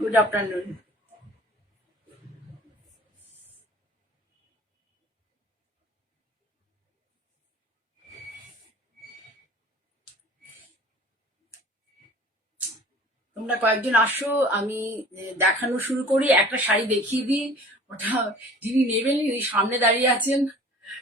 Good afternoon. তোমরা কয়েকজন আসো, আমি দেখানো শুরু করি। একটা শাড়ি দেখিয়ে দিই, ওটা যিনি নেবেন উনি সামনে দাঁড়িয়ে আছেন।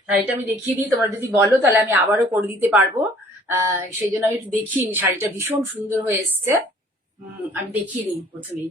শাড়িটা আমি দেখিয়ে দিই, তোমরা যদি বলো তাহলে আমি আবারও করে দিতে পারবো। সেই জন্য আমি একটু দেখিয়ে নিই, শাড়িটা ভীষণ সুন্দর হয়ে এসছে। আমি দেখিয়ে নিই প্রথমেই।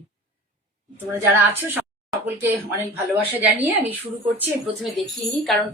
তোমরা যারা আছো সকলকে অনেক ভালোবাসা জানিয়ে আমি শুরু করছি। আমি প্রথমে দেখিয়ে নিই, কারণ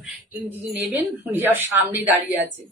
যিনি নেবেন উনি আর সামনে দাঁড়িয়ে আছেন।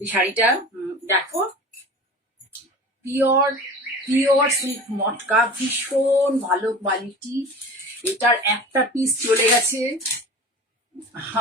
এই শাড়িটা দেখো, পিওর পিওর সিল্ক মটকা, ভীষণ ভালো কোয়ালিটি। এটার একটা পিস চলে গেছে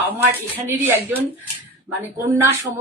আমার এখানেরই একজন মানে কন্যা সম,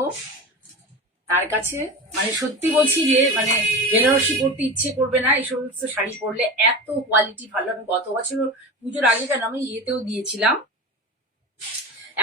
তার কাছে। মানে সত্যি বলছি যে মানে বেনারসি পরতে ইচ্ছে করবে না এই সমস্ত শাড়ি পরলে, এত কোয়ালিটি ভালো। আমি গত বছর পুজোর আগে কেন আমি ইয়েতেও দিয়েছিলাম।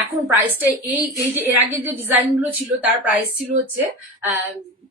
এখন প্রাইসটা এই এই যে এর আগে যে ডিজাইন গুলো ছিল তার প্রাইস ছিল হচ্ছে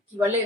কি বলে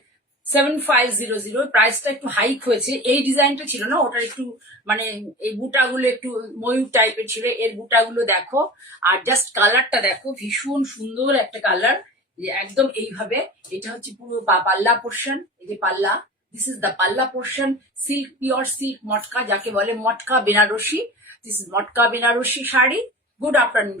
7500। প্রাইসটা একটু হাইক হয়েছে। এই ডিজাইনটা ছিল না, ওটার একটু মানে এই বুটাগুলো একটু ময়ূর টাইপের ছিল। এর বুটাগুলো দেখো, আর জাস্ট কালারটা দেখো, ভীষণ সুন্দর একটা কালার। যে একদম এইভাবে, এটা হচ্ছে পুরো পাল্লা পোর্শন। এই যে pallu, this is the pallu portion. Silk, pure silk matka, যাকে বলে matka Benarasi. This is matka Benarasi sari. Good afternoon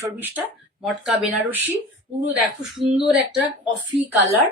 Sharmistha. Matka Benarasi পুরো দেখো, সুন্দর একটা কফি কালার।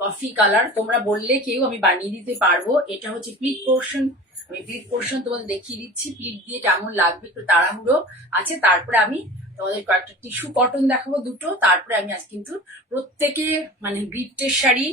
কফি কালার তোমরা বললে কেউ আমি বানিয়ে দিতে পারবো। এটা হচ্ছে প্লিট পোর্শন। আমি প্লিট পোর্শন তোমাদের দেখিয়ে দিচ্ছি, প্লিট দিয়ে কেমন লাগবে। একটু তাড়াহুড়ো আছে, তারপরে আমি তোমাদের কয়েকটা টিস্যু কটন দেখাবো দুটো। তারপরে আমি আজ কিন্তু প্রত্যেকে মানে গিফটের শাড়ি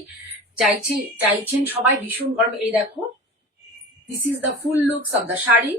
চাইছেন সবাই ভীষণ গরম। এই দেখো, this is the full looks of the sari.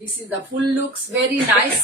This is the full looks, very nice,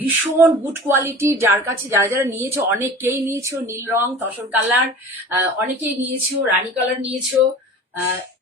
ভীষণ গুড কোয়ালিটি। যার কাছে যারা যারা নিয়েছো, অনেকেই নিয়েছো নীল রং, তসর কালার, অনেকেই নিয়েছো রানী কালার নিয়েছো,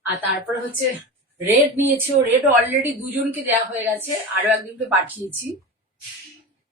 আর তারপরে হচ্ছে রেড নিয়েছো। রেড অলরেডি দুজনকে দেওয়া হয়ে গেছে, আরো একজনকে পাঠিয়েছি।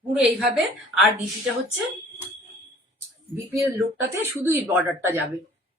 পুরো এইভাবে। আর বিপিটা হচ্ছে, বিপির লুকটাতে শুধু এই বর্ডারটা যাবে।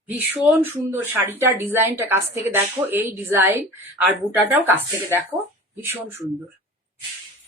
ভীষণ সুন্দর শাড়িটা, ডিজাইনটা কাছ থেকে দেখো, এই ডিজাইন আর বুটাটাও কাছ থেকে দেখো, ভীষণ সুন্দর।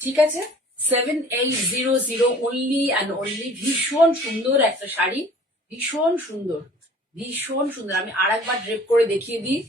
ঠিক আছে, 7800 অনলি অ্যান্ড অনলি। ভীষণ সুন্দর একটা শাড়ি, ভীষণ সুন্দর, ভীষণ সুন্দর। আমি আর একবার ড্রেপ করে দেখিয়ে দিই।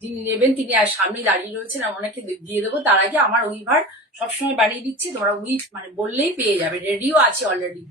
যিনি নেবেন তিনি আর সামনে দাঁড়িয়ে রয়েছেন, ওনাকে দিয়ে দেবো। তার আগে আমার উইভার সবসময় বানিয়ে দিচ্ছি, ধরা উইভ মানে বললেই পেয়ে যাবে। রেডিও আছে অলরেডি,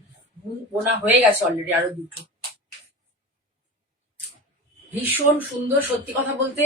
বোনা হয়ে গেছে অলরেডি আরো দুটো। ভীষণ সুন্দর। সত্যি কথা বলতে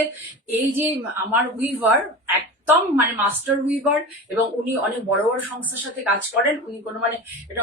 এই যে আমার উইভার একদম মানে মাস্টার উইভার, এবং উনি অনেক বড় বড় সংস্থার সাথে কাজ করেন। উনি কোনো মানে এটা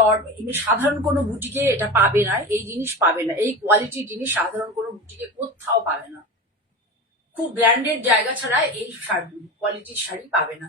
সাধারণ কোনো বুটিকে এটা পাবে না, এই জিনিস পাবে না, এই কোয়ালিটির জিনিস সাধারণ কোনো বুটিকে কোথাও পাবে না। খুব ব্র্যান্ডেড জায়গা ছাড়া এই কোয়ালিটির শাড়ি পাবে না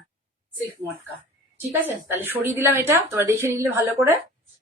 সিল্ক মটকা। ঠিক আছে, তাহলে সরিয়ে দিলাম এটা, তোমরা দেখে নিলে ভালো করে।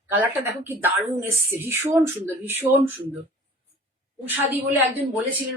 কালারটা দেখো কি দারুণ এসছে, ভীষণ সুন্দর, ভীষণ সুন্দর। উষাদি বলে একজন বলেছিলেন,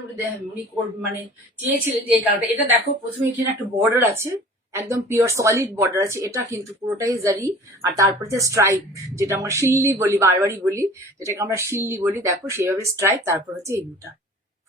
উনি মানে চেয়েছিলেন যে এই কালারটা। এটা দেখো, প্রথমে এখানে একটা বর্ডার আছে, একদম পিওর সলিড বর্ডার আছে। এটা কিন্তু পুরোটাই জারি, আর তারপরে যে স্ট্রাইপ, যেটা আমরা শিল্লি বলি, বারবারই বলি, যেটাকে আমরা শিল্লি বলি, দেখো সেইভাবে স্ট্রাইপ। তারপর হচ্ছে এই দুটা,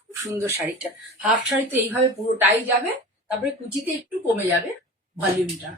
খুব সুন্দর শাড়িটা। হাফ শাড়িতে এইভাবে পুরোটাই যাবে, তারপরে কুচিতে একটু কমে যাবে ভলিউমটা।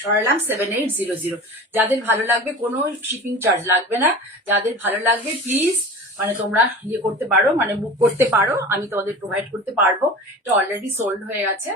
সরালাম 7800। যাদের ভালো লাগবে, কোনো শিপিং চার্জ লাগবে না। যাদের ভালো লাগবে প্লিজ মানে তোমরা ইয়ে করতে পারো, মানে বুক করতে পারো, আমি তোমাদের প্রোভাইড করতে পারবো। এটা অলরেডি সোল্ড হয়ে গেছে।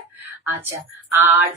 আচ্ছা, আর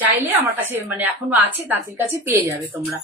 চাইলে আমার কাছে মানে এখনো আছে, তাদের কাছে পেয়ে যাবে, তোমরা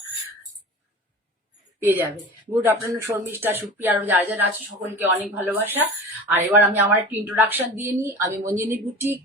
পেয়ে যাবে। গুড আফটারনুন শর্মিষ্ঠা, সুপ্রিয়া, আরো যারা যারা আছে সকলকে অনেক ভালোবাসা। আর এবার আমি আমার একটু ইন্ট্রোডাকশন দিয়ে নিই। আমি মঞ্জিনী বুটিক,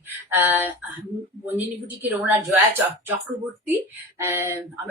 মঞ্জিনী বুটিকের owner Jaya Chakraborty.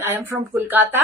I am from Kolkata.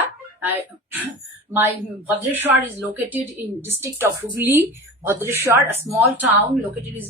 My Bhadreshwar is located in district of Hooghly. Bhadreshwar, a small town located in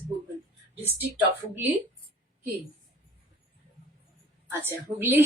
district of Hooghly. কি আচ্ছা, হুগলি।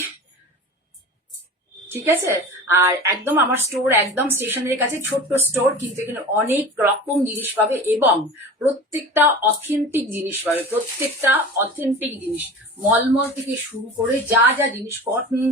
ঠিক আছে, আর একদম আমার স্টোর একদম স্টেশনের কাছে, ছোট্ট স্টোর, কিন্তু এখানে অনেক রকম জিনিস পাবে এবং প্রত্যেকটা অথেন্টিক জিনিস পাবে। প্রত্যেকটা অথেন্টিক জিনিস, মলমল থেকে শুরু করে যা যা জিনিস, কটন,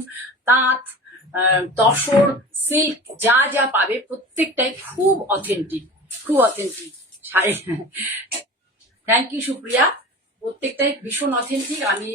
তাঁত, তসর, সিল্ক, যা যা পাবে প্রত্যেকটাই খুব অথেন্টিক, খুব authentic sari. Thank you Supriya. প্রত্যেকটাই ভীষণ অথেন্টিক। আমি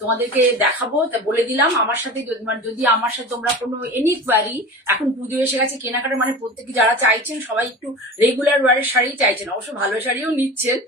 তোমাদেরকে দেখাবো, তা বলে দিলাম। আমার সাথে যদি আমার সাথে তোমরা কোনো এনি কোয়ারি, এখন পুজো এসে গেছে, কেনাকাটা মানে প্রত্যেকে যারা চাইছেন সবাই একটু রেগুলার ওয়ারের শাড়ি চাইছেন, অবশ্য ভালো শাড়িও নিচ্ছেন,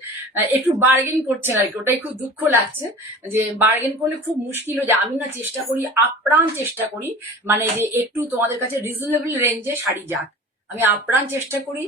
একটু বার্গেন করছেন আর কি। ওটাই খুব দুঃখ লাগছে যে বার্গেন করলে খুব মুশকিল হয়ে যায়। আমি না চেষ্টা করি, আপ্রাণ চেষ্টা করি, মানে যে একটু তোমাদের কাছে রিজনেবল রেঞ্জে শাড়ি যাক, আমি আপ্রাণ চেষ্টা করি।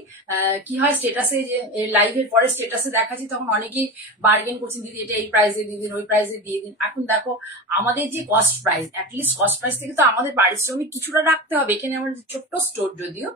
কি হয়, স্টেটাসে যে লাইভের পরে স্টেটাসে দেখাচ্ছি, তখন অনেকেই বার্গেন করছেন, দিদি এটা এই প্রাইসে দিয়ে দিন, ওই প্রাইসে দিয়ে দিন। এখন দেখো আমাদের যে cost price, at least cost price থেকে তো আমাদের পারিশ্রমিক কিছুটা রাখতে হবে। এখানে আমার ছোট্ট স্টোর যদিও,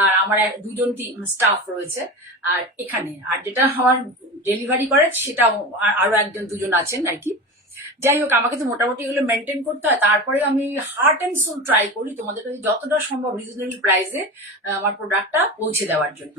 আর আমার দুজন স্টাফ রয়েছে, আর এখানে আর যেটা আমার ডেলিভারি করে সেটা আরো একজন দুজন আছেন আর কি। যাই হোক, আমাকে তো মোটামুটি এগুলো মেনটেন করতে হয়। তারপরে আমি হার্ট অ্যান্ড সোল ট্রাই করি তোমাদের কাছে যতটা সম্ভব রিজনেবল প্রাইসে আমার প্রোডাক্টটা পৌঁছে দেওয়ার জন্য।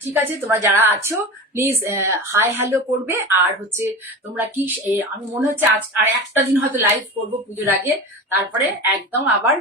ঠিক আছে, তোমরা যারা আছো প্লিজ হাই হ্যালো করবে। আর হচ্ছে তোমরা কি, আমি মনে হচ্ছে আজ আর একটা দিন হয়তো লাইভ করবো পুজোর আগে, তারপরে একদম আবার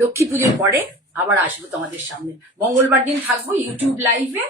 লক্ষ্মী পুজোর পরে আবার আসবো তোমাদের সামনে। মঙ্গলবার দিন থাকবো ইউটিউব লাইভে,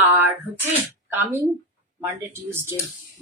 আর হচ্ছে কামিং মানডে টিউসডে,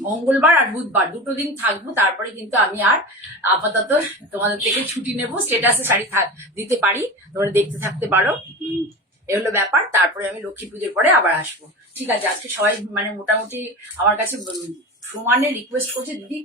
মঙ্গলবার আর বুধবার দুটো দিন থাকবো। তারপরে কিন্তু আমি আর আপাতত তোমাদের থেকে ছুটি নেবো, স্টেটাসে শাড়ি দিতে পারি, তোমরা দেখতে থাকতে পারো, এ হলো ব্যাপার। তারপরে আমি লক্ষ্মী পুজোর পরে আবার আসবো। ঠিক আছে, আজকে সবাই মানে মোটামুটি আমার কাছে সমানে রিকোয়েস্ট করছে, দিদি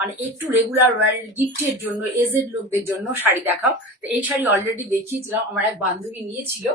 মানে একটু রেগুলার ওয়ারের গিফটের জন্য, এজেড লোকদের জন্য শাড়ি দেখাও। তো এই শাড়ি অলরেডি দেখিয়েছিলাম, আমার এক বান্ধবী নিয়েছিল,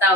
তা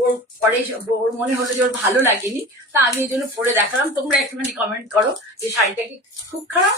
ওর পরে ওর মনে হলো যে ওর ভালো লাগেনি, তা আমি এই জন্য পরে দেখালাম। তোমরা একটুখানি কমেন্ট করো যে শাড়িটা কি খুব খারাপ,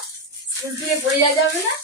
স্কুল থেকে পরে যাবে না,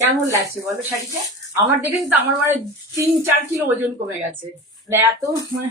কেমন লাগছে বলো শাড়িটা? আমার দেখে কিন্তু আমার মানে 3-4 কিলো ওজন কমে গেছে, মানে এত মানে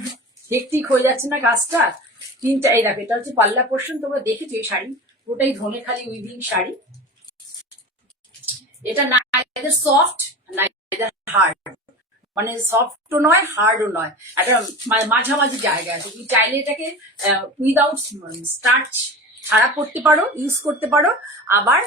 হেকটিক হয়ে যাচ্ছে না কাজটা। 3-4, এই দেখো এটা হচ্ছে পাল্লা পোর্শন, তোমরা দেখেছো এই শাড়ি, ওটাই ধনেখালি উইভিং শাড়ি। এটা নাইদার সফট নাইদার হার্ড, মানে সফটও নয় হার্ডও নয়, একটা মাঝামাঝি জায়গা আছে। তুমি চাইলে এটাকে উইদাউট স্টার্চ ছাড়া করতে পারো, ইউজ করতে পারো। আবার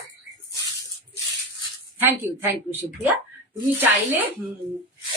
থ্যাংক ইউ সুপ্রিয়া, তুমি চাইলে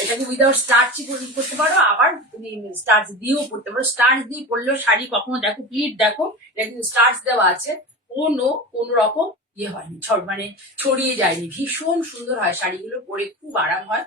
এটাকে উইদাউট স্টার্চ করতে পারো, আবার তুমি স্টার্চ দিয়েও পড়তে পারো। স্টার্চ দিয়ে পড়লেও শাড়ি কখনো দেখো, প্লিট দেখো, এটা কিন্তু স্টার্চ দেওয়া আছে, কোনো রকম ইয়ে হয়নি, মানে ছড়িয়ে যায়নি, ভীষণ সুন্দর হয় শাড়িগুলো, পরে খুব আরাম হয়।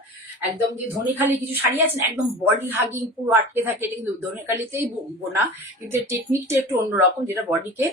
একদম যে ধনেখালি কিছু শাড়ি আছে না, একদম বডি হাগিং পুরো আটকে থাকে, এটা কিন্তু ধনেখালিতেই বোনা, কিন্তু টেকনিকটা একটু অন্যরকম, যেটা বডিকে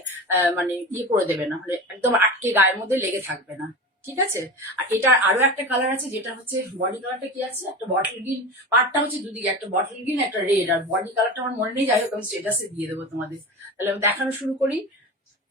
মানে ইয়ে করে দেবে না, মানে একদম আটকে গায়ের মধ্যে লেগে থাকবে না। ঠিক আছে, আর এটা আরো একটা কালার আছে, যেটা হচ্ছে বডি কালারটা কি আছে, একটা বটল গ্রিন, পার্টটা হচ্ছে দুদিকে, একটা বটল গ্রিন একটা রেড, আর বডি কালারটা আমার মনে নেই, যাই হোক আমি স্টেটাসে দিয়ে দেবো তোমাদের। তাহলে আমি দেখানো শুরু করি।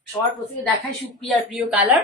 সবার প্রথমে দেখাই সুপ্রিয়ার প্রিয় কালার।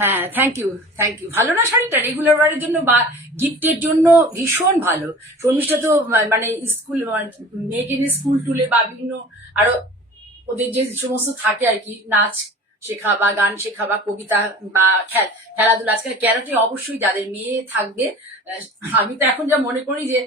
হ্যাঁ, থ্যাংক ইউ। ভালো না শাড়িটা? রেগুলার ওয়ারের জন্য বা গিফটের জন্য ভীষণ ভালো। শর্মিষ্ঠা তো মানে স্কুল, মেয়েকে নিয়ে স্কুল টুলে বা বিভিন্ন আরো ওদের যে সমস্ত থাকে আর কি, নাচ শেখা বা গান শেখা বা কবিতা বা খেলাধুলা, আজকাল ক্যারাটে অবশ্যই যাদের মেয়ে থাকবে। আমি তো এখন যা মনে করি যে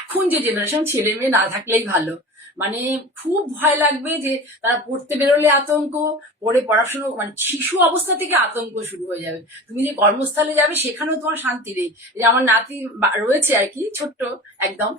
এখন যে জেনারেশন, ছেলে মেয়ে না থাকলেই ভালো। মানে খুব ভয় লাগবে যে তারা পড়তে বেরোলে আতঙ্ক, পড়ে পড়াশুনো মানে শিশু অবস্থা থেকে আতঙ্ক শুরু হয়ে যাবে। তুমি যে কর্মস্থলে যাবে সেখানেও তোমার শান্তি নেই। যে আমার নাতি রয়েছে আর কি, ছোট্ট একদম,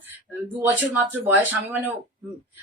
2 বছর মাত্র বয়স। আমি মানে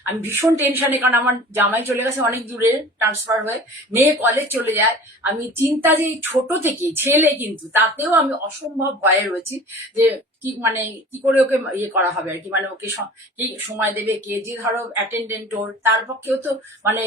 আমি ভীষণ টেনশনে, কারণ আমার জামাই চলে গেছে অনেক দূরে ট্রান্সফার হয়ে, মেয়ে কলেজ চলে যায়। আমি চিন্তা যে ছোট থেকে ছেলে, কিন্তু তাতেও আমি অসম্ভব ভয়ে রয়েছি যে কি মানে কি করে ওকে ইয়ে করা হবে আর কি, মানে ওকে কি সময় দেবে কে, যে ধরো অ্যাটেন্ডেন্ট ওর, তার পক্ষেও তো মানে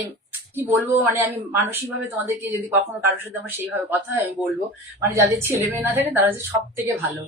কি বলবো, মানে আমি মানসিকভাবে তোমাদেরকে যদি কখনো কারোর সাথে আমার সেইভাবে কথা হয় আমি বলবো, মানে যাদের ছেলে মেয়ে না থাকে তারা হচ্ছে সব থেকে ভালো,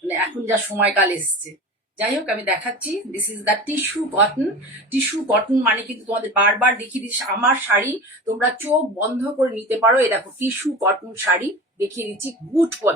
মানে এখন যা সময়কাল এসছে। যাই হোক, আমি দেখাচ্ছি, this is the tissue cotton, মানে কিন্তু তোমাদের বারবার দেখিয়ে দিচ্ছি আমার শাড়ি, তোমরা চোখ বন্ধ করে নিতে পারো। এই দেখো টিস্যু কটন শাড়ি দেখিয়ে দিচ্ছি,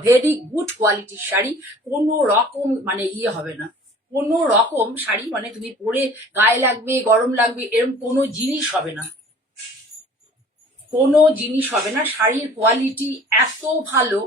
ভেরি গুড কোয়ালিটির শাড়ি, কোনো রকম মানে ইয়ে হবে না, কোনো রকম শাড়ি মানে তুমি পরে গায়ে লাগবে, গরম লাগবে, এরকম কোনো জিনিস হবে না, কোনো জিনিস হবে না। শাড়ির কোয়ালিটি এত ভালো,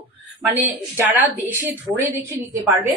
মানে যারা দেশে ধরে দেখে নিতে পারবে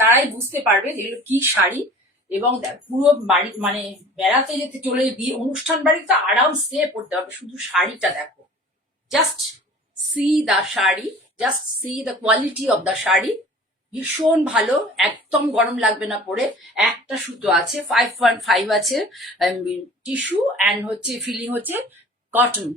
তারাই বুঝতে পারবে যে এগুলো কি শাড়ি। এবং পুরো বাড়ি মানে বেড়াতে যেতে চলে বিয়ে অনুষ্ঠান বাড়িতে আরামসে পড়তে হবে, শুধু শাড়িটা দেখো, just see the sari, just see the quality of the sari. ভীষণ ভালো, একদম গরম লাগবে না পরে। একটা সুতো আছে, 5.5 আছে টিস্যু, অ্যান্ড হচ্ছে ফিলিং হচ্ছে কটন,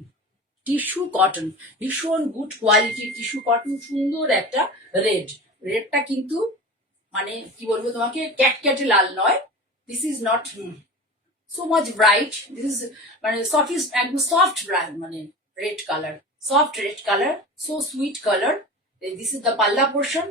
টিস্যু কটন, ভীষণ গুড কোয়ালিটি টিস্যু কটন। সুন্দর একটা রেডটা কিন্তু মানে কি বলবো তোমাকে, ক্যাটক্যাটে লাল নয়। This is not so much bright, this is মানে সফট, একদম সফট ব্রাউন, মানে red colour, soft red colour, so sweet colour. This is the pallu portion.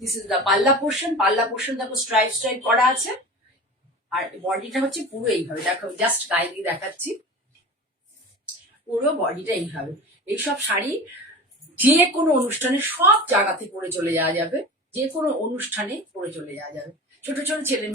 This is the pallu portion. পাল্লা পোর্শন দেখো স্ট্রাইপ স্ট্রাইপ করা আছে, আর বডিটা হচ্ছে পুরো এইভাবে, দেখো জাস্ট গায়ে দিয়ে দেখাচ্ছি, পুরো বডিটা এইভাবে। এইসব শাড়ি যে কোনো অনুষ্ঠানে সব জায়গাতে পরে চলে যাওয়া যাবে, যে কোনো অনুষ্ঠানে পরে চলে যাওয়া যাবে। ছোট ছোট ছেলে,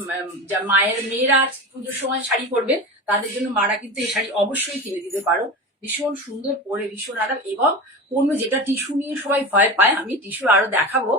যা মায়ের মেয়েরা পুজোর সময় শাড়ি পরবে, তাদের জন্য মারা কিন্তু এই শাড়ি অবশ্যই কিনে দিতে পারো। ভীষণ সুন্দর, পরে ভীষণ আরাম। এবং কোনো যেটা টিস্যু নিয়ে সবাই ভয় পায়, আমি টিস্যু আরো দেখাবো,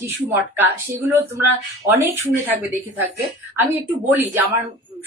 টিস্যু মটকা, সেগুলো তোমরা অনেক শুনে থাকবে, দেখে থাকবে। আমি একটু বলি যে আমার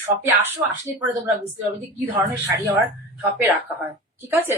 শপে আসো, আসলে পরে তোমরা বুঝতে পারবে যে কি ধরনের শাড়ি আমার শপে রাখা হয়। ঠিক আছে,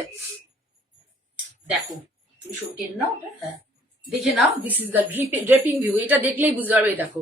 দেখো তুমি সব টেন নাও, হ্যাঁ দেখে নাও। This is the draping view, এটা দেখলেই বুঝতে পারবে। দেখো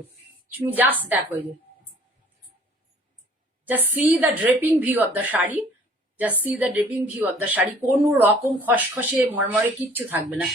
তুমি জাস্ট দেখো, এই যে just see the draping view of the sari, just see the draping view of the sari. কোনো রকম খসখসে মরমরে কিচ্ছু থাকবে না,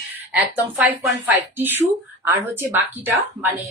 একদম 5.5 টিস্যু, আর হচ্ছে বাকিটা মানে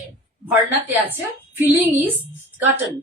ভরনাতে আছে। Filling is cotton,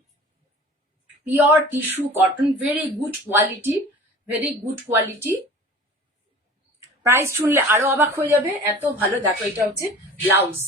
pure tissue cotton, very good quality, very good quality. Price শুনলে আরো অবাক হয়ে যাবে, এত ভালো। দেখো এটা হচ্ছে blouse,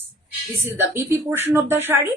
this is the BP portion of the sari.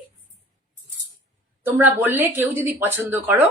তোমরা বললে, কেউ যদি পছন্দ করো,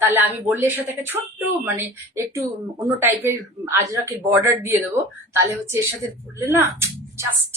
তাহলে আমি বললে এর সাথে একটা ছোট্ট মানে একটু অন্য টাইপের আজরাকের বর্ডার দিয়ে দেবো, তাহলে হচ্ছে এর সাথে পড়লে না জাস্ট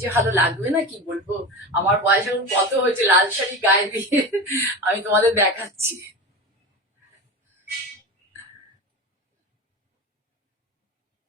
যে ভালো লাগবে না, কি বলবো। আমার বয়স এখন কত হয়েছে, লাল শাড়ি গায়ে দিয়ে আমি তোমাদের দেখাচ্ছি।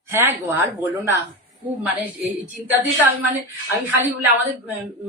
হ্যাঁ গো, আর বলো না, খুব মানে এই চিন্তা দিয়ে তো আমি মানে আমি খালি বলে আমাদের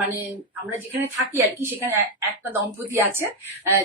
মানে আমরা যেখানে থাকি আর কি, সেখানে একটা দম্পতি আছে,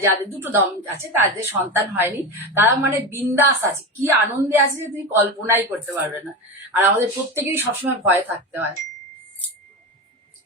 যাদের দুটো দম আছে, তাদের সন্তান হয়নি। তারা মানে বিন্দাস আছে, কি আনন্দে আছে যে তুমি কল্পনাই করতে পারবে না। আর আমাদের প্রত্যেকেরই সবসময় ভয় থাকতে হয়।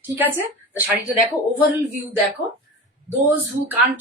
ঠিক আছে, তো শাড়িটা দেখো, ওভারঅল ভিউ দেখো। Those who Kant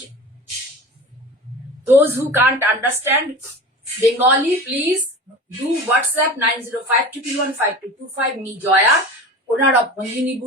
Those who can't understand Bengali, please do WhatsApp 905 me Joya, owner of Manjini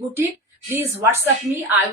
Boutique, Please WhatsApp me. I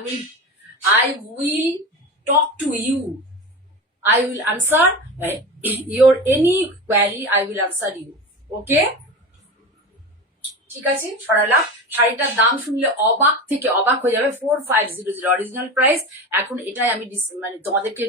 will talk to you. I will answer your any query. I will answer you. Okay? ঠিক আছে, সরালাম। শাড়িটার দাম শুনলে অবাক থেকে অবাক হয়ে যাবে। 4500 অরিজিনাল প্রাইস। এখন এটাই আমি মানে তোমাদেরকে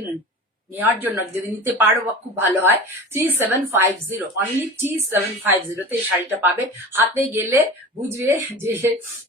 নেওয়ার জন্য, যদি নিতে পারো খুব ভালো হয়, 3750, অনলি 3750 তে এই শাড়িটা পাবে। হাতে গেলে বুঝবে যে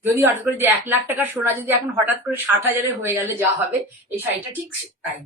যদি হঠাৎ করে যে 1 লাখ টাকার সোনা যদি এখন হঠাৎ করে 60,000 হয়ে গেলে যা হবে, এই শাড়িটা ঠিক তাই।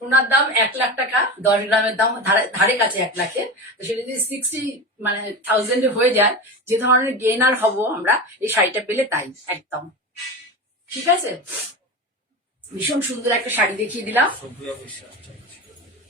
সোনার দাম 1 লাখ টাকা, 10 গ্রামের দাম ধারে কাছে 1 লাখের। তো সেটা যদি 60 মানে 1000 হয়ে যায়, যে ধরনের গেনার হব আমরা এই শাড়িটা পেলে, তাই একদম ঠিক আছে। ভীষণ সুন্দর একটা শাড়ি দেখিয়ে দিলাম।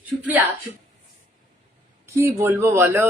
সুপ্রিয়া, কি বলবো বলো,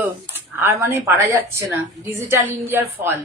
আর মানে পারা যাচ্ছে না। ডিজিটাল ইন্ডিয়ার ফল।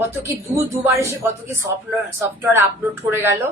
কত কি দুবার এসে কত কি সফটওয়্যার আপলোড করে গেল,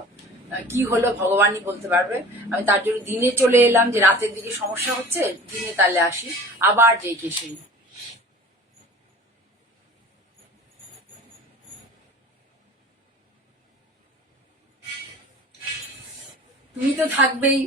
কি হলো ভগবানই বলতে পারবে। আমি তার জন্য দিনে চলে এলাম, যে রাতের দিকে সমস্যা হচ্ছে, দিনে তাহলে আসি আবার যেই কে সেই। তুমি তো থাকবেই,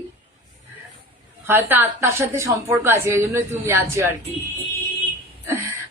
হয়তো আত্মার সাথে সম্পর্ক আছে, ওই জন্য তুমি আছো আর কি।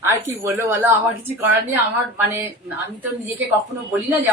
আর কি বলো বলো, আমার কিছু করার নেই। আমার মানে আমি তো নিজেকে কখনো বলি না যে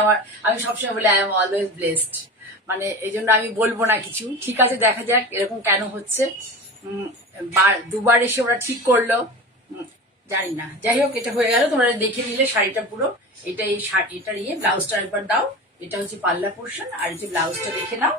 আমি সবসময় বলি আই এম অলওয়েজ ব্লেসড, মানে এই জন্য আমি বলবো না কিছু। ঠিক আছে, দেখা যাক এরকম কেন হচ্ছে। দুবার এসে ওরা ঠিক করলো, জানি না। যাই হোক, এটা হয়ে গেল। তোমরা দেখে নিলে শাড়িটা পুরো। এটা এই শাড়িটার ব্লাউজটা একবার দাও। এটা হচ্ছে পাল্লা পোর্শন, আর হচ্ছে ব্লাউজটা দেখে নাও।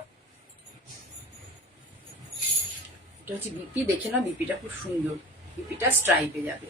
এটা হচ্ছে বিপি, দেখে নাও। বিপিটা খুব সুন্দর, বিপিটা স্ট্রাইপে যাবে,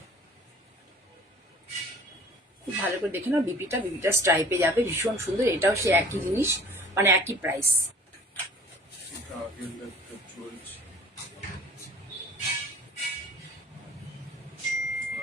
খুব ভালো করে দেখে নাও। বিপিটা স্ট্রাইপে যাবে, ভীষণ সুন্দর। এটাও সে একই জিনিস, মানে একই প্রাইস।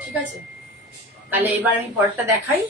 ঠিক আছে, তাহলে এবার আমি পরেরটা দেখাই।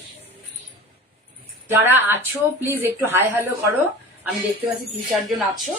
যারা আছো প্লিজ একটু হাই হ্যালো করো, আমি দেখতে পাচ্ছি 3-4 জন আছো।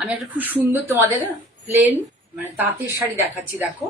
আমি একটা খুব সুন্দর তোমাদের প্লেন মানে তাঁতের শাড়ি দেখাচ্ছি, দেখো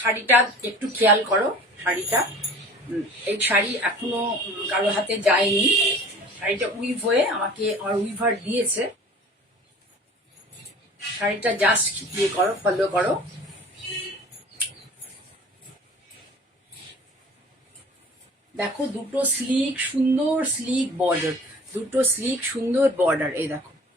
শাড়িটা একটু খেয়াল করো। শাড়িটা এই শাড়ি এখনো কারো হাতে যায়নি, শাড়িটা উইভ হয়ে আমাকে আমার উইভার দিয়েছে। শাড়িটা জাস্ট ইয়ে করো, ফলো করো। দেখো দুটো স্লিক সুন্দর স্লিক বর্ডার, দুটো স্লিক সুন্দর বর্ডার, এই দেখো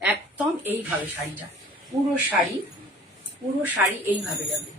একদম এইভাবে শাড়িটা, পুরো শাড়ি এইভাবে যাবে,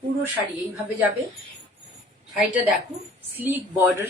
পুরো শাড়ি এইভাবে যাবে। শাড়িটা দেখো স্লিক বর্ডার,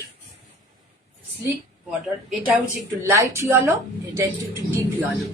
স্লিক বর্ডার, এটা হচ্ছে একটু লাইট ইয়েলো, এটা একটু ডিপ ইয়েলো,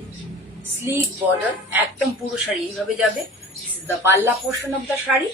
স্লিক বর্ডার, একদম পুরো শাড়ি এইভাবে যাবে। This is the pallu portion of the sari.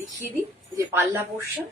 দেখিয়ে দিই যে পাল্লা পোর্শন,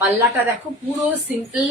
পাল্লাটা দেখো পুরো সিম্পল,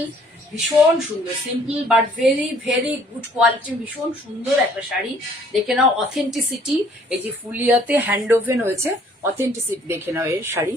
ভীষণ সুন্দর, simple but very very good quality, ভীষণ সুন্দর একটা শাড়ি। দেখে নাও অথেন্টিসিটি, এই যে ফুলিয়াতে হ্যান্ড ওভেন হয়েছে, অথেন্টিসিটি দেখে নাও এর শাড়ি।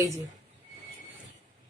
এই যে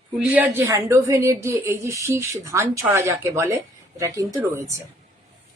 ফুলিয়ার যে হ্যান্ড ওভেনের যে এই যে শীষ ধান ছড়া যাকে বলে, এটা কিন্তু রয়েছে,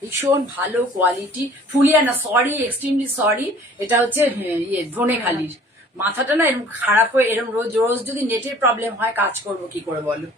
ভীষণ ভালো কোয়ালিটি। ফুলিয়া না, সরি, এক্সট্রিমলি সরি, এটা হচ্ছে ইয়ে ধনেখালির। মাথাটা না এরকম খারাপ হয়ে, এরকম রোজ রোজ যদি নেটের প্রবলেম হয় কাজ করব কি করে বলো।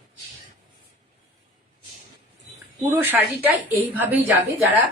পুরো শাড়িটাই এইভাবেই যাবে। যারা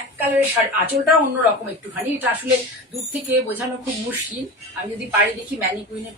এক কালারের শাড়ি, আঁচলটা অন্যরকম একটুখানি, এটা আসলে দূর থেকে বোঝানো খুব মুশকিল, আমি যদি পারি দেখি ম্যানিকুইনে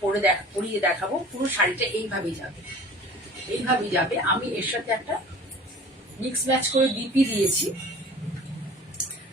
পরিয়ে দেখাবো। পুরো শাড়িটা এইভাবেই যাবে, এইভাবেই যাবে। আমি এর সাথে একটা মিক্স ম্যাচ করে বিপি দিয়েছি,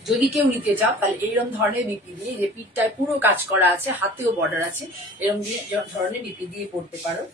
যদি কেউ নিতে চাও তাহলে এইরকম ধরনের বিপি দিয়ে, যে পিঠটায় পুরো কাজ করা আছে, হাতেও বর্ডার আছে, এরকম দিয়ে ধরনের বিপি দিয়ে পড়তে পারো।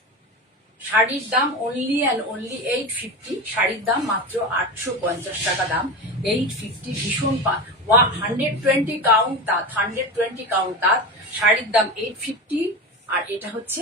শাড়ির দাম অনলি অ্যান্ড অনলি 850, শাড়ির দাম মাত্র 850 টাকা দাম, 850। ভীষণ 120 কাউন্ট তাঁত, 120 কাউন্ট তাঁত, শাড়ির দাম 850। আর এটা হচ্ছে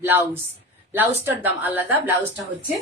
ব্লাউজ, ব্লাউজটার দাম আলাদা, ব্লাউজটা হচ্ছে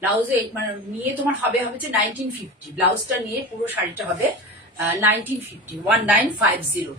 ব্লাউজে মানে নিয়ে তোমার হবে হচ্ছে 1950, ব্লাউজটা নিয়ে পুরো শাড়িটা হবে 1950, 1950।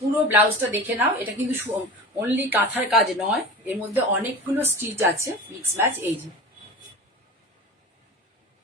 পুরো ব্লাউজটা দেখে নাও। এটা কিন্তু অনলি কাঁথার কাজ নয়, এর মধ্যে অনেকগুলো স্টিচ আছে মিক্স ম্যাচ। এই যে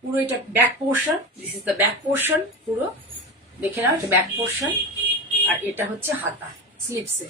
পুরো এটা back portion, this is the back portion, পুরো দেখে নাও, এটা ব্যাক পোর্শন। আর এটা হচ্ছে হাতা স্লিপসে,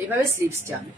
এইভাবে স্লিপস যাবে,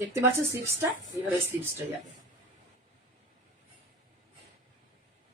দেখতে পাচ্ছ স্লিপসটা, এইভাবে স্লিপসটা যাবে।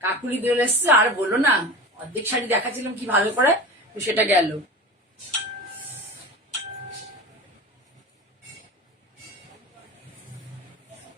কাকুলি বেরোলে এসছে, আর বলো না, অর্ধেক শাড়ি দেখাচ্ছিলাম কি ভালো করে, তো সেটা গেল।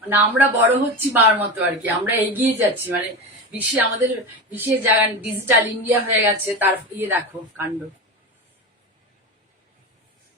মানে আমরা বড় হচ্ছি মার মতো আর কি, আমরা এগিয়ে যাচ্ছি, মানে বিশ্বে আমাদের বিশ্বের জায়গা ডিজিটাল ইন্ডিয়া হয়ে গেছে, তার ইয়ে দেখো কাণ্ড।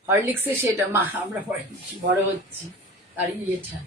হরলিক্সে সেটা মা, আমরা বড় হচ্ছি তার ইয়েটা।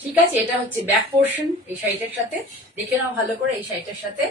ঠিক আছে, এটা হচ্ছে ব্যাক পোর্শন এই শাড়িটার সাথে, দেখে নাও ভালো করে। এই শাড়িটার সাথে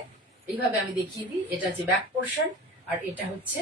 এইভাবে আমি দেখিয়ে দিই, এটা হচ্ছে ব্যাক পোর্শন। আর এটা হচ্ছে,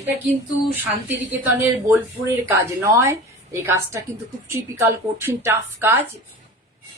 এটা কিন্তু শান্তিনিকেতনের বোলপুরের কাজ নয়, এই কাজটা কিন্তু খুব টিপিক্যাল, কঠিন, টাফ কাজ,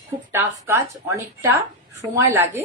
খুব টাফ কাজ, অনেকটা সময় লাগে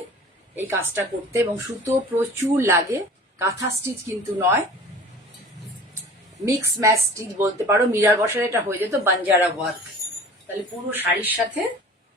এই কাজটা করতে, এবং সুতো প্রচুর লাগে, কাঁথা স্টিচ কিন্তু নয়, মিক্স ম্যাচ স্টিচ বলতে পারো। মিরার বসার এটা হয়ে যেত বাঞ্জারা ওয়ার্ক। তাহলে পুরো শাড়ির সাথে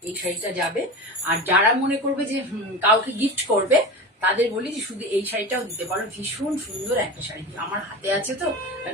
এই শাড়িটা যাবে। আর যারা মনে করবে যে কাউকে গিফট করবে, তাদের বলি যে শুধু এই শাড়িটাও দিতে পারো, ভীষণ সুন্দর একটা শাড়ি, আমার হাতে আছে তো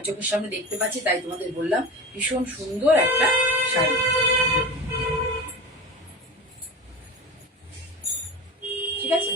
চোখের সামনে দেখতে পাচ্ছি, তাই তোমাদের বললাম, ভীষণ সুন্দর একটা শাড়ি। ঠিক আছে,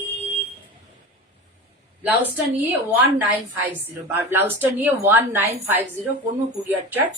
ব্লাউজটা নিয়ে 1950, আর ব্লাউজটা নিয়ে 1950, কোনো কুরিয়ার চার্জ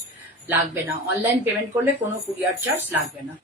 লাগবে না, অনলাইন পেমেন্ট করলে কোনো কুরিয়ার চার্জ লাগবে না।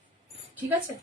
ঠিক আছে,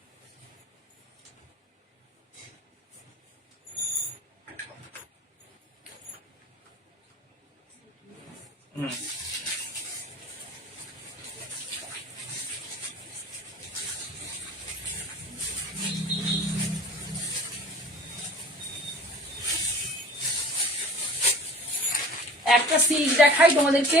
একটা সিল্ক দেখাই তোমাদেরকে।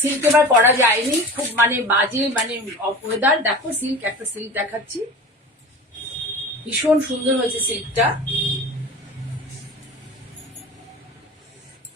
সিল্ক এবার করা যায়নি, খুব মানে বাজে মানে ওয়েদার। দেখো সিল্ক, একটা সিল্ক দেখাচ্ছি, ভীষণ সুন্দর হয়েছে সিল্কটা।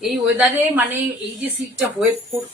এই ওয়েদারে মানে এই যে সিল্কটা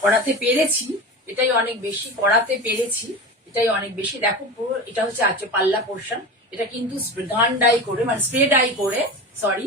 করাতে পেরেছি, এটাই অনেক বেশি করাতে পেরেছি, এটাই অনেক বেশি। দেখো পুরো এটা হচ্ছে আছে পাল্লা পোর্শন। এটা কিন্তু গান ডাই করে, মানে স্প্রে ডাই করে, সরি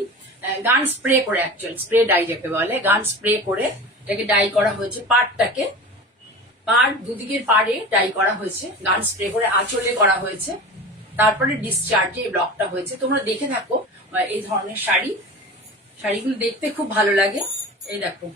গান স্প্রে করে, অ্যাকচুয়ালি স্প্রে ডাই যাকে বলে, গান স্প্রে করে এটাকে ডাই করা হয়েছে। পাড়টাকে দুদিকের পাড়ে ডাই করা হয়েছে, গান স্প্রে করে আঁচলে করা হয়েছে, তারপরে ডিসচার্জে এই ব্লকটা হয়েছে। তোমরা দেখে থাকো এই ধরনের শাড়িগুলো দেখতে খুব ভালো লাগে। এই দেখো,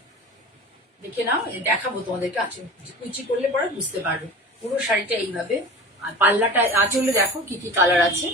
দেখে নাও, দেখাবো তোমাদেরকে। আঁচল কুচি করলে পরে বুঝতে পারবে। পুরো শাড়িটা এইভাবে, আর পাল্লাটা আঁচলে দেখো কি কি কালার আছে।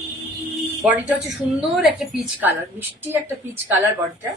বডিটা হচ্ছে সুন্দর একটা পিচ কালার, মিষ্টি একটা পিচ কালার, বডিটা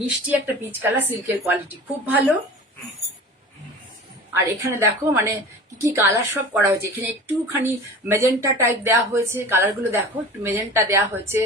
মিষ্টি একটা পিচ কালার। সিল্কের কোয়ালিটি খুব ভালো। আর এখানে দেখো মানে কি কি কালার সব করা হয়েছে। এখানে একটুখানি মেজেন্টা টাইপ দেওয়া হয়েছে, কালারগুলো দেখো, একটু মেজেন্টা দেওয়া হয়েছে,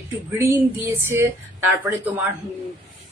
একটু গ্রিন দিয়েছে, তারপরে তোমার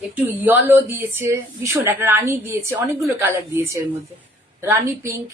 একটু ইয়েলো দিয়েছে, ভীষণ একটা রানী দিয়েছে, অনেকগুলো কালার দিয়েছে এর মধ্যে, রানী পিঙ্ক।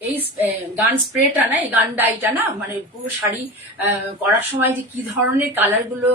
এই গান স্প্রেটা না, এই গান ডাইটা না, মানে পুরো শাড়ি করার সময় যে কি ধরনের কালারগুলো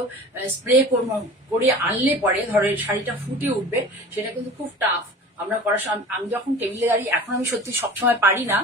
স্প্রে করে আনলে পরে ধরো শাড়িটা ফুটে উঠবে, সেটা কিন্তু খুব টাফ। আমরা করার সময়, আমি যখন টেবিলে দাঁড়িয়ে, এখন আমি সত্যি সবসময় পারি না,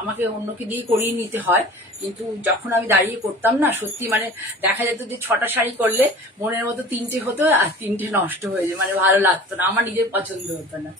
আমাকে অন্যকে দিয়ে করিয়ে নিতে হয়, কিন্তু যখন আমি দাঁড়িয়ে করতাম না, সত্যি মানে দেখা যেত যে 6টা শাড়ি করলে মনের মতো 3টে হতো, আর 3টে নষ্ট হয়ে যায়, মানে ভালো লাগতো না, আমার নিজের পছন্দ হতো না,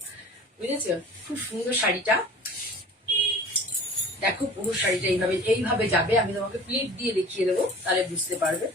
বুঝেছো? খুব সুন্দর শাড়িটা। দেখো পুরো শাড়িটা এইভাবে যাবে। আমি তোমাকে প্লিট দিয়ে দেখিয়ে দেবো, তাহলে বুঝতে পারবে।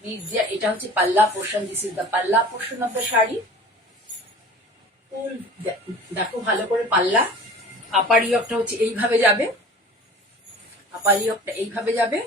প্লিট দিয়ে, এটা হচ্ছে পাল্লা portion, this is the pallu portion of the sari. দেখো ভালো করে পাল্লা। আপার ইয়কটা হচ্ছে এইভাবে যাবে, আপার ইয়কটা এইভাবে যাবে।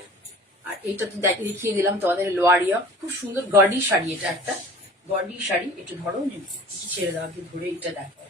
আর এইটা তো দেখিয়ে দিলাম তোমাদের লোয়ার ইয়ক। খুব সুন্দর গডি শাড়ি, এটা একটা গডি শাড়ি। একটু ধরো, ছেড়ে দেওয়া, ধরে এটা দেখো,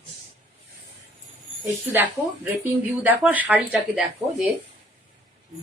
একটু দেখো ড্রেপিং ভিউ দেখো, আর শাড়িটাকে দেখো, যে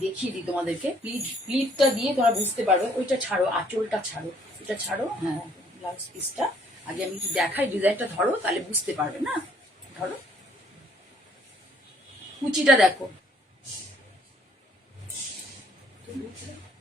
দেখিয়ে দিই তোমাদেরকে। প্লিটটা দিয়ে তোমরা বুঝতে পারবে। ওইটা ছাড়ো, আঁচলটা ছাড়ো, এটা ছাড়ো, হ্যাঁ ব্লাউজ পিসটা আগে আমি একটু দেখাই, ডিজাইনটা ধরো, তাহলে বুঝতে পারবে না। ধরো, কুচিটা দেখো,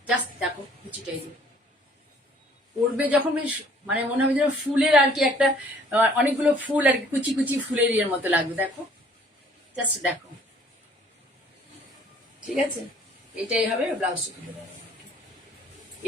জাস্ট দেখো কুচিটাই দিয়ে পড়বে যখন, বেশ মানে মনে হবে যেন ফুলের আর কি একটা, অনেকগুলো ফুল আর কি, কুচি কুচি ফুলের ইয়ের মতো লাগবে। দেখো, জাস্ট দেখো, ঠিক আছে? এটাই হবে ব্লাউজটা।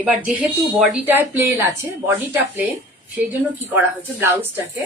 এবার যেহেতু বডিটা প্লেন আছে, বডিটা প্লেন, সেই জন্য কি করা হচ্ছে, ব্লাউজটাকে,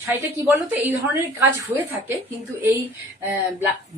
শাড়িটা কি বলতো, এই ধরনের কাজ হয়ে থাকে, কিন্তু এই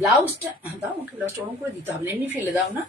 ব্লাউজটা দাও, ব্লাউজটা ওরকম করে দিতে হবে না, এমনি ফেলে দাও না,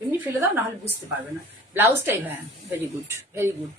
এমনি ফেলে দাও, না হলে বুঝতে পারবে না। ব্লাউজটাই, হ্যাঁ ভেরি গুড, ভেরি গুড।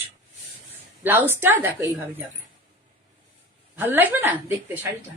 ব্লাউজটা দেখো এইভাবে যাবে, ভালো লাগবে না দেখতে শাড়িটা?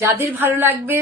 যাদের ভালো লাগবে,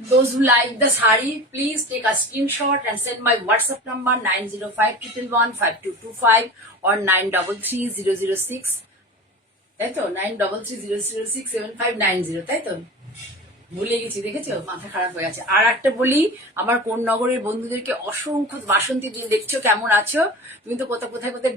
those who like the sari, please take a screenshot and send my WhatsApp number 9051115225 or 933006, তাই তো 9330067590, তাই তো? ভুলে গেছি, দেখেছো, মাথা খারাপ হয়ে গেছে। আর একটা বলি, আমার কোন্নগরের বন্ধুদেরকে অসংখ্য, বাসন্তী তুমি দেখছো কেমন আছো, তুমি তো কোথায় কোথায় কোথায়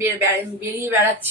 বেরিয়ে বেড়াচ্ছ,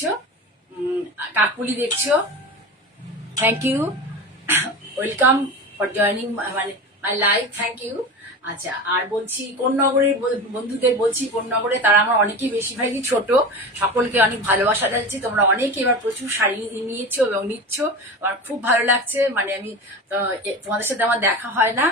কাকুলি দেখছো, thank you, welcome for joining মানে মাই লাইফ, থ্যাংক ইউ। আচ্ছা, আর বলছি কোন্নগরের বন্ধুদের বলছি, কোন্নগরে তারা আমার অনেকেই বেশিরভাগই ছোট, সকলকে অনেক ভালোবাসা যাচ্ছে। তোমরা অনেকে এবার প্রচুর শাড়ি নিয়েছো এবং নিচ্ছ, আমার খুব ভালো লাগছে। মানে আমি তোমাদের সাথে আমার দেখা হয় না,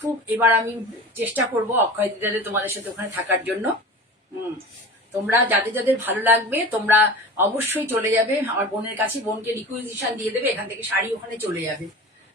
খুব এবার আমি চেষ্টা করবো অক্ষয় দিদারে তোমাদের সাথে ওখানে থাকার জন্য। তোমরা যাদের যাদের ভালো লাগবে, তোমরা অবশ্যই চলে যাবে আমার বোনের কাছে, বোনকে রিকুইজিশন দিয়ে দেবে, এখান থেকে শাড়ি ওখানে চলে যাবে।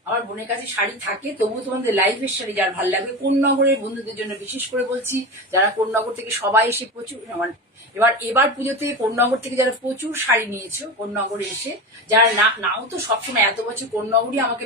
আমার বোনের কাছে শাড়ি থাকে, তবুও তোমাদের লাইফের শাড়ি যার ভালো লাগবে, কোন্নগরের বন্ধুদের জন্য বিশেষ করে বলছি, যারা কোন্নগর থেকে সবাই এসে প্রচুর আমার এবার এবার পুজোতে কোন্নগর থেকে যারা প্রচুর শাড়ি নিয়েছো, কোন্নগরে এসে যারা নাও তো সবসময় এত বছর কোন্নগরই আমাকে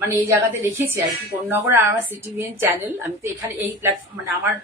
মানে এই জায়গাতে রেখেছে আর কি। কোন্নগর আর আমার সিটিভিএন চ্যানেল, আমি তো এখানে এই প্ল্যাটফর্ম মানে আমার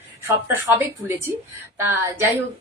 সবে খুলেছি। তা যাই হোক,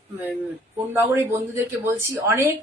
কোন্নগরের বন্ধুদেরকে বলছি অনেক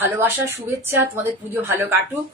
ভালোবাসা, শুভেচ্ছা, তোমাদের পুজো ভালো কাটুক।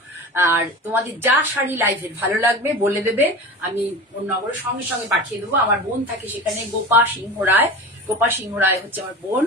আর তোমাদের যা শাড়ি লাইফের ভালো লাগবে বলে দেবে, আমি কোন্নগরের সঙ্গে সঙ্গে পাঠিয়ে দেবো। আমার বোন থাকে সেখানে, গোপা সিংহ রায়। গোপা সিংহ রায় হচ্ছে আমার বোন,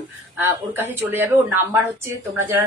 ওর কাছে চলে যাবে। ওর নাম্বার হচ্ছে, তোমরা যারা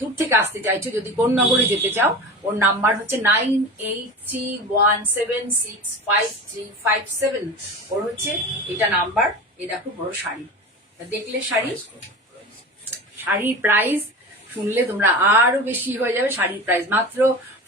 দূর থেকে আসতে চাইছো, যদি কোন্নগরে যেতে চাও, ওর নাম্বার হচ্ছে 9831765357। ওর হচ্ছে এটা নাম্বার। এই দেখো বড় শাড়ি, দেখলে শাড়ির প্রাইস শুনলে তোমরা আরো বেশি হয়ে যাবে। শাড়ির প্রাইস মাত্র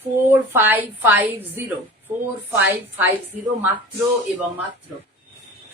4550 মাত্র এবং মাত্র।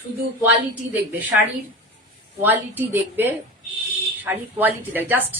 শুধু কোয়ালিটি দেখবে, শাড়ির কোয়ালিটি দেখবে, শাড়ির কোয়ালিটি দেখ, just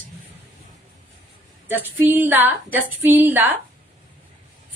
feel the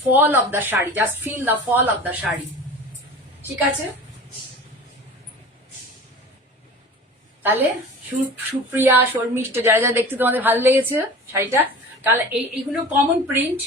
fall of the sari, just feel the fall of the sari. ঠিক আছে, তাহলে সুপ্রিয়া, শর্মিষ্ঠ, যারা যারা দেখতে তোমাদের ভালো লেগেছে শাড়িটা, তাহলে এইগুলো কমন প্রিন্ট।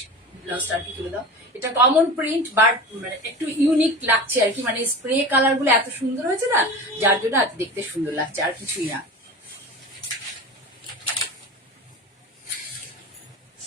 ব্লাউজটা আর কি তুলে দাও। এটা কমন প্রিন্ট বাট মানে একটু ইউনিক লাগছে আর কি, মানে স্প্রে কালার গুলো এত সুন্দর হয়েছে না, যার জন্য দেখতে সুন্দর লাগছে, আর কিছুই না।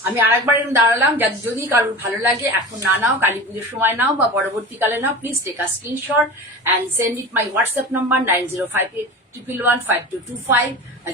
আমি আরেকবার দাঁড়ালাম, যদি কারোর ভালো লাগে এখন না নাও, কালী পুজোর সময় নাও বা পরবর্তীকালে নাও, please take a screenshot and send it my WhatsApp number 9058115225।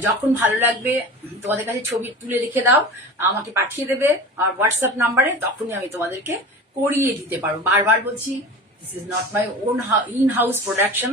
যখন ভালো লাগবে তোমাদের কাছে ছবি তুলে রেখে দাও, আমাকে পাঠিয়ে দেবে আমার হোয়াটসঅ্যাপ নাম্বারে, তখনই আমি তোমাদেরকে করিয়ে দিতে পারবো। বারবার বলছি, this is not my own in house production,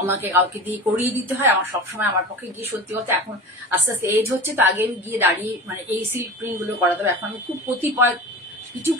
আমাকে কাউকে দিয়ে করিয়ে দিতে হয়। আমার সবসময় আমার পক্ষে গিয়ে, সত্যি কথা এখন আস্তে আস্তে এজ হচ্ছে, তো আগে আমি গিয়ে দাঁড়িয়ে মানে এই সিল্ক প্রিন্ট গুলো করাতে হবে। এখন আমি খুব কতিপয়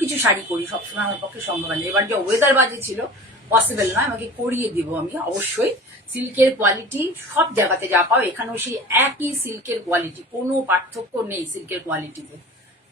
কিছু শাড়ি করি, সবসময় আমার পক্ষে সম্ভব হয় না। এবার যে ওয়েদার বাজে ছিল, পসিবল নয়, আমাকে করিয়ে দিব আমি অবশ্যই। সিল্কের কোয়ালিটি সব জায়গাতে যা পাও, এখানেও সেই একই সিল্কের কোয়ালিটি, কোনো পার্থক্য নেই সিল্কের কোয়ালিটিতে।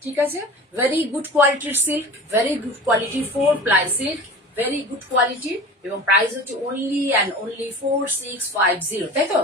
ঠিক আছে, ভেরি গুড কোয়ালিটির silk, very good quality 4 ply silk, very good quality, এবং প্রাইস হচ্ছে অনলি অ্যান্ড অনলি 4650, তাই তো?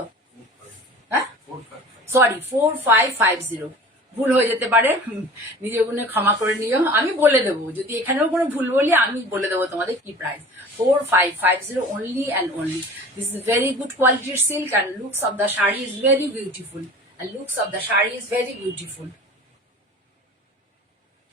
হ্যাঁ, সরি 4550, ভুল হয়ে যেতে পারে, নিজে গুনে ক্ষমা করে নিও। আমি বলে দেবো, যদি এখানেও কোনো ভুল বলি আমি বলে দেবো তোমাদের কি price. 4550 only and only. This is very good quality silk and looks of the shari is very beautiful.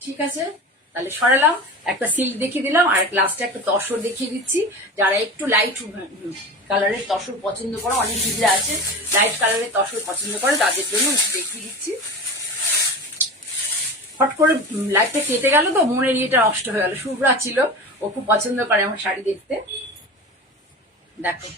ঠিক আছে, তাহলে সরালাম, একটা সিল্ক দেখিয়ে দিলাম, আর লাস্টে একটা তসর দেখিয়ে দিচ্ছি। যারা একটু লাইট কালারের তসর পছন্দ করো, অনেক দিদিরা আছে লাইট কালারের তসর পছন্দ করে, তাদের জন্য দেখিয়ে দিচ্ছি। হট করে লাইটটা কেটে গেল তো মনের ইয়েটা নষ্ট হয়ে গেল। শুভ্রা ছিল, ও খুব পছন্দ করে আমার শাড়ি দেখতে। দেখো,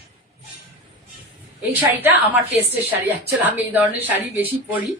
এই শাড়িটা আমার টেস্টের শাড়ি, অ্যাকচুয়ালি আমি এই ধরনের শাড়ি বেশি পরি।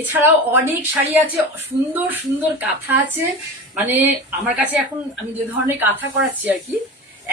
এছাড়াও অনেক শাড়ি আছে, সুন্দর সুন্দর কাঁথা আছে, মানে আমার কাছে এখন আমি যে ধরনের কাঁথা করাচ্ছি আর কি,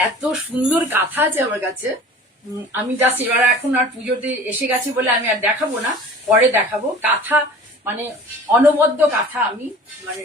এত সুন্দর কাঁথা আছে আমার কাছে। আমি জাস্ট এবার এখন আর পুজোতে এসে গেছে বলে আমি আর দেখাবো না, পরে দেখাবো। কাঁথা মানে অনবদ্য কাঁথা, আমি মানে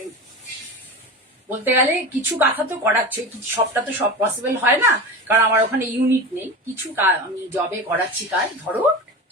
বলতে গেলে কিছু কাঁথা তো করাচ্ছে, সবটা তো সব পসিবল হয় না, কারণ আমার ওখানে ইউনিট নেই। কিছু আমি জবে করাচ্ছি কাজ, ধরো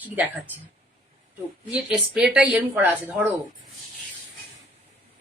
ঠিক দেখাচ্ছি তো, স্প্রেটাই এরম করা আছে, ধরো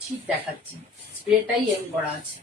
ঠিক দেখাচ্ছি, স্প্রেটাই এরম করা আছে,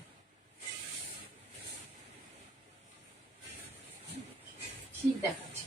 ঠিক দেখাচ্ছি।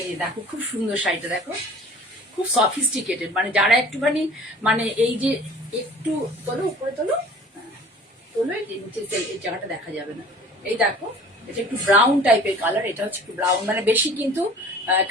এই দেখো, খুব সুন্দর শাড়িটা দেখো, খুব সফিস্টিকেটেড, মানে যারা একটুখানি মানে এই যে একটু তোলো, উপরে তোলো, তোলো, এই জায়গাটা দেখা যাবে না। এই দেখো, এটা একটু ব্রাউন টাইপের কালার, এটা হচ্ছে একটু ব্রাউন, মানে বেশি কিন্তু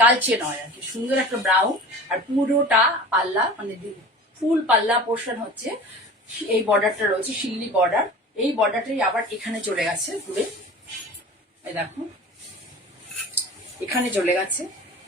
কালচে নয় আর কি, সুন্দর একটা ব্রাউন। আর পুরোটা পাল্লা মানে ফুল পাল্লা পোর্শন হচ্ছে, এই বর্ডারটা রয়েছে শিল্লি বর্ডার, এই বর্ডারটাই আবার এখানে চলে গেছে ঘুরে। এই দেখো, এখানে চলে গেছে।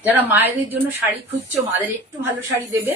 যারা মায়েদের জন্য শাড়ি খুঁজছো, মাদের একটু ভালো শাড়ি দেবে,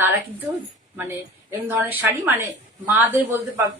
তারা কিন্তু মানে এরকম ধরনের শাড়ি, মানে মাদের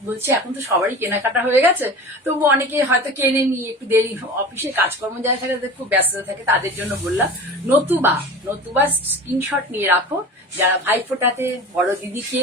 বলছি, এখন তো সবারই কেনাকাটা হয়ে গেছে, তবু অনেকে হয়তো কেনে নিয়ে একটু দেরি, অফিসে কাজকর্ম যারা থাকে তাদের খুব ব্যস্ত থাকে, তাদের জন্য বললাম। নতুবা স্ক্রিনশট নিয়ে রাখো, যারা ভাইফোঁটাতে বড় দিদিকে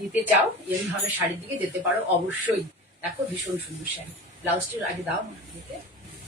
দিতে চাও, এরকম ধরনের শাড়ির দিকে যেতে পারো অবশ্যই। দেখো, ভীষণ সুন্দর শাড়ি। ব্লাউজটির আগে দাও দিতে,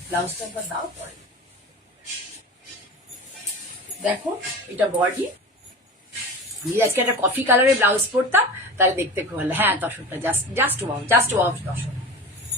ব্লাউজটা একবার দাও পরে। দেখো এটা বডি। যদি আজকে একটা কফি কালারের ব্লাউজ পরতাম তাহলে দেখতে খুব ভালো। হ্যাঁ তসরটা জাস্ট ওয়াও তসর,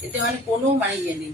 এতে মানে কোনো মানে ইয়ে নেই,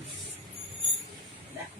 দেখো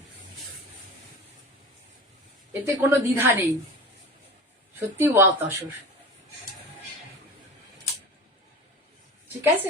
এতে কোনো দ্বিধা নেই, সত্যি ওয়াও তসর। ঠিক আছে,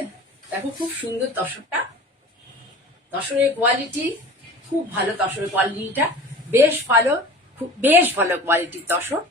দেখো খুব সুন্দর তসরটা, তসরের কোয়ালিটি খুব ভালো, তসরের কোয়ালিটিটা বেশ ভালো কোয়ালিটির তসর।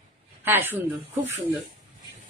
হ্যাঁ সুন্দর, খুব সুন্দর,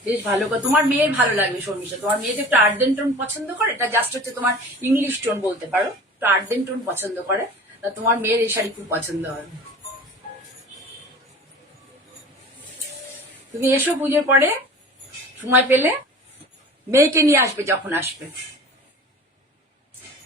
বেশ ভালো। তোমার মেয়ের ভালো লাগবে শর্মিষ্ঠা, তোমার মেয়ে তো একটু আর্ডেন টোন পছন্দ করে, এটা জাস্ট হচ্ছে তোমার ইংলিশ টোন বলতে পারো, একটু আর্ডেন টোন পছন্দ করে, তা তোমার মেয়ের এই শাড়ি খুব পছন্দ হবে। তুমি এসো পুজোর পরে সময় পেলে, মেয়েকে নিয়ে আসবে যখন আসবে।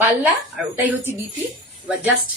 পাল্লা আর ওটাই হচ্ছে ডিপি। এবার just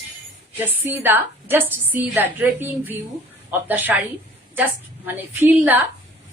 see the draping view of the sari, just মানে feel the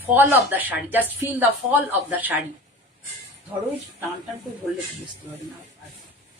fall of the sari, just feel the fall of the sari. ধরো টান টান করে বললে বুঝতে পারবে না,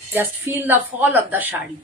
just feel the fall of the sari.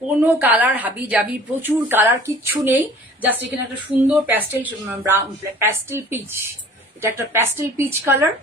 কোনো কালার হাবি জাবি প্রচুর কালার কিচ্ছু নেই, জাস্ট এখানে একটা সুন্দর প্যাস্টেল পিচ, এটা একটা প্যাস্টেল পিচ কালার,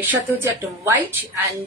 এর সাথে হচ্ছে একটা white and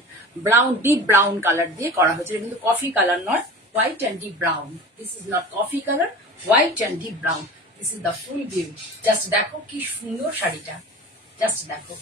brown, deep brown colour দিয়ে করা হয়েছে, কিন্তু কফি কালার নয়, white and deep brown. This is not coffee colour, white and deep brown, this is the full view. Just দেখো কি সুন্দর শাড়িটা, জাস্ট দেখো।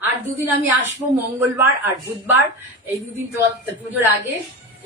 আর দুদিন আমি আসবো, মঙ্গলবার আর বুধবার, এই দুদিন তোমার পুজোর আগে,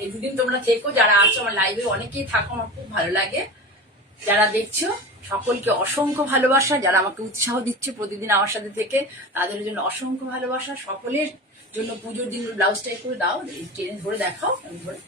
এই দুদিন তোমরা থেকো, যারা আছো আমার লাইভে অনেকেই থাকো, আমার খুব ভালো লাগে। যারা দেখছো সকলকে অসংখ্য ভালোবাসা, যারা আমাকে উৎসাহ দিচ্ছে প্রতিদিন আমার সাথে থেকে, তাদের জন্য অসংখ্য ভালোবাসা। সকলের জন্য পুজোর দিন ব্লাউজটা করে দাও, টেনে ধরে দেখাও, ধরে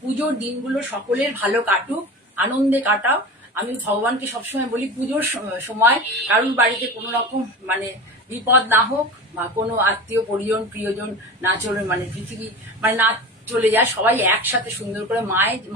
পুজোর দিনগুলো সকলের ভালো কাটুক, আনন্দে কাটাও। আমি ভগবানকে সবসময় বলি পুজোর সময় কারোর বাড়িতে কোনো রকম মানে বিপদ না হোক, বা কোনো আত্মীয় পরিজন প্রিয়জন না চলে, মানে পৃথিবী মানে না চলে যায়, সবাই একসাথে সুন্দর করে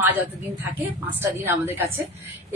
মা যতদিন থাকে 5টা দিন আমাদের কাছে,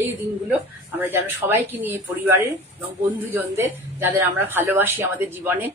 এই দিনগুলো আমরা যেন সবাইকে নিয়ে, পরিবারের এবং বন্ধুজনদের যাদের আমরা ভালোবাসি, আমাদের জীবনে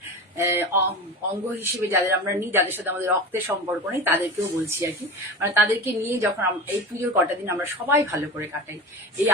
অঙ্গ হিসেবে যাদের আমরা নিই, যাদের সাথে আমাদের রক্তের সম্পর্ক নেই, তাদেরকেও বলছি আর কি, মানে তাদেরকে নিয়ে যখন এই পুজোর কটা দিন আমরা সবাই ভালো করে কাটাই, এই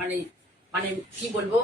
মানে মানে কি বলবো,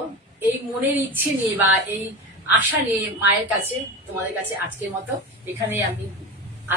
এই মনের ইচ্ছে নিয়ে বা এই আশা নিয়ে মায়ের কাছে, তোমাদের কাছে আজকের মতো এখানেই আমি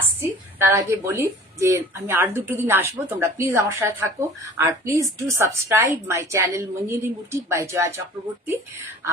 আসছি। তার আগে বলি যে আমি আর 2 দিন আসবো, তোমরা প্লিজ আমার সাথে থাকো, আর please do subscribe my channel Manjini boutique by Jaya Chakraborty.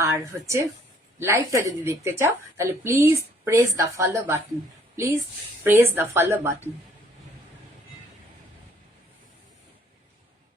আর হচ্ছে লাইভটা যদি দেখতে চাও তাহলে please press the follow button, please press the follow button.